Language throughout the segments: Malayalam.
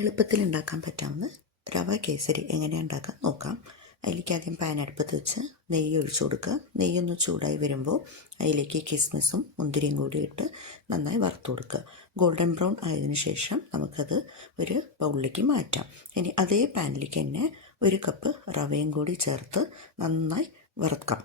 എളുപ്പത്തിൽ ഉണ്ടാക്കാൻ പറ്റാവുന്ന റവ കേസരി എങ്ങനെയാണ് ഉണ്ടാക്കാൻ നോക്കാം. അതിലേക്ക് ആദ്യം പാൻ അടുപ്പത്ത് വെച്ച് നെയ്യ് ഒഴിച്ചു കൊടുക്കുക. നെയ്യൊന്ന് ചൂടായി വരുമ്പോൾ അതിലേക്ക് കിസ്മിസും മുന്തിരിയും കൂടി ഇട്ട് നന്നായി വറുത്ത് കൊടുക്കുക. ഗോൾഡൻ ബ്രൗൺ ആയതിനു ശേഷം നമുക്കത് ഒരു ബൗളിലേക്ക് മാറ്റാം. ഇനി അതേ പാനിലേക്ക് തന്നെ ഒരു കപ്പ് റവയും കൂടി ചേർത്ത് നന്നായി വറുക്കാം.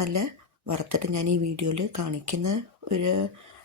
നല്ല വറുത്തിട്ട് ഞാൻ ഈ വീഡിയോയിൽ കാണിക്കുന്ന ഒരു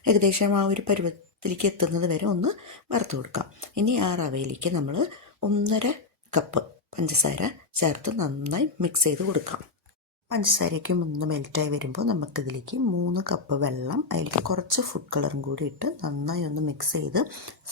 ഏകദേശം ആ ഒരു പരുവത്തിലേക്ക് എത്തുന്നത് വരെ ഒന്ന് വറുത്ത് കൊടുക്കാം. ഇനി ആ റവയിലേക്ക് നമ്മൾ 1.5 കപ്പ് പഞ്ചസാര ചേർത്ത് നന്നായി മിക്സ് ചെയ്ത് കൊടുക്കാം. പഞ്ചസാരയ്ക്ക് ഒന്ന് മെൽറ്റായി വരുമ്പോൾ നമുക്കിതിലേക്ക് 3 കപ്പ് വെള്ളം, അതിലേക്ക് കുറച്ച് ഫുഡ് കളറും കൂടി ഇട്ട് നന്നായി ഒന്ന് മിക്സ് ചെയ്ത്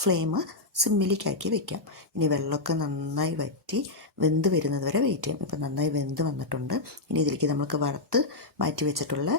ഫ്ലെയിം സിമ്മിലേക്കാക്കി വെക്കാം. ഇനി വെള്ളമൊക്കെ നന്നായി വറ്റി വെന്ത് വരുന്നത് വരെ വെയിറ്റ് ചെയ്യാം. ഇപ്പം നന്നായി വെന്ത് വന്നിട്ടുണ്ട്. ഇനി ഇതിലേക്ക് നമുക്ക് വറുത്ത് മാറ്റി വെച്ചിട്ടുള്ള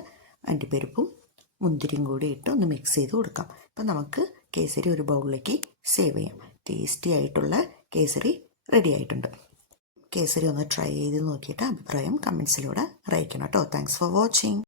അണ്ടിപ്പരിപ്പും മുന്തിരിയും കൂടി ഇട്ട് ഒന്ന് മിക്സ് ചെയ്ത് കൊടുക്കാം. അപ്പം നമുക്ക് കേസരി ഒരു ബൗളിലേക്ക് സേവ് ചെയ്യാം. ടേസ്റ്റി ആയിട്ടുള്ള കേസരി റെഡി ആയിട്ടുണ്ട്. കേസരി ഒന്ന് ട്രൈ ചെയ്ത് നോക്കിയിട്ട് അഭിപ്രായം കമൻസിലൂടെ അറിയിക്കണം കേട്ടോ. Thanks for watching.